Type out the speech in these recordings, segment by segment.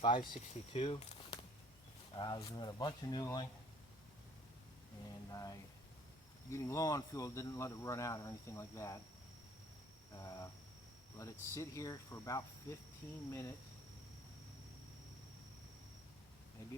562. I was doing a bunch of noodling, and getting low on fuel, didn't let it run out or anything like that. Let it sit here for about 15 minutes.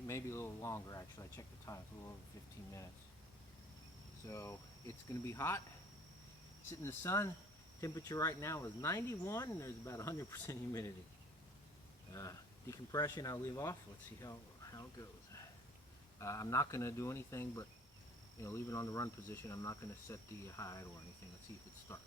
Maybe a little longer actually. I checked the time, it's a little over 15 minutes. So it's going to be hot. Sit in the sun. Temperature right now is 91 and there's about 100% humidity. Decompression I'll leave off. Let's see how it goes. I'm not going to do anything but leave it on the run position. I'm not going to set the high idle or anything. Let's see if it starts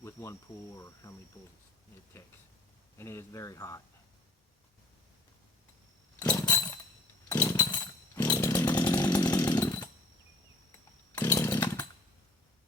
with one pull or how many pulls it takes. And it is very hot.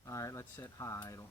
Alright, let's set high idle.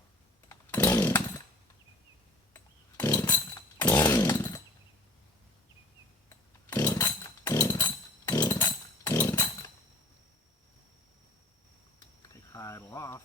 Take high idle off.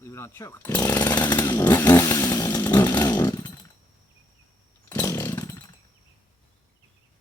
Leave it on choke.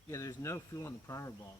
Yeah, there's no fuel in the primer bulb.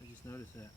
I just noticed that.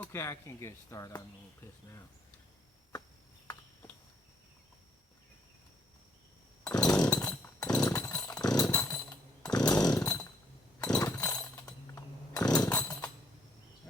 Okay, I can get it started. I'm a little pissed now.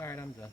Alright, I'm done.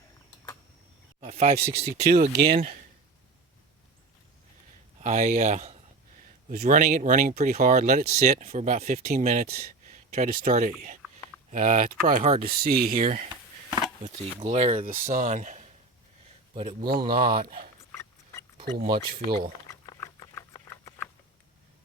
562 again. I was running it pretty hard, let it sit for about 15 minutes, tried to start it. It's probably hard to see here with the glare of the sun, but it will not pull much fuel.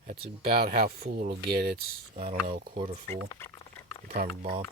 That's about how full it'll get. It's, I don't know, a quarter full, the primer bulb.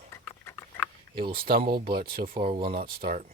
It will stumble, but so far will not start.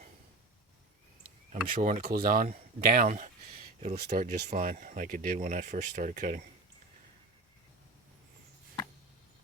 I'm sure when it cools down, it'll start just fine, like it did when I first started cutting.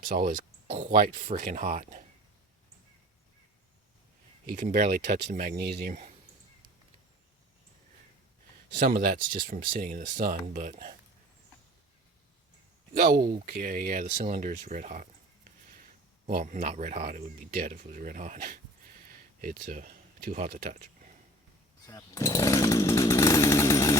It's always quite freaking hot. You can barely touch the magnesium. Some of that's just from sitting in the sun, but okay, yeah, the cylinder's red hot. Well, not red hot, it would be dead if it was red hot. It's too hot to touch.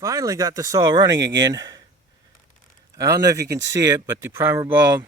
Finally got the saw running again. I don't know if you can see it, but the primer bulb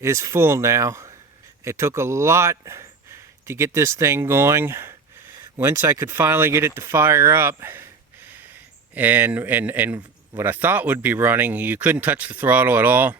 is full now. It took a lot to get this thing going. Once I could finally get it to fire up and what I thought would be running, you couldn't touch the throttle at all.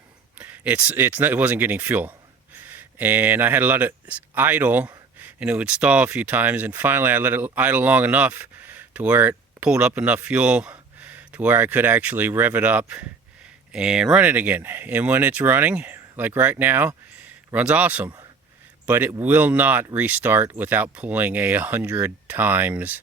It wasn't getting fuel. And I had to let it idle, and it would stall a few times, and finally I let it idle long enough to where it pulled up enough fuel to where I could actually rev it up and run it again. And when it's running, like right now, it runs awesome. But it will not restart without pulling 100 times,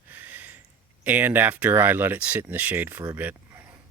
and after I let it sit in the shade for a bit.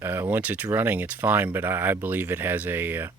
Once it's running, it's fine, but I believe it has a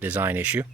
design issue.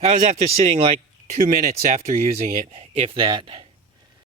That was after sitting like 2 minutes after using it, if that.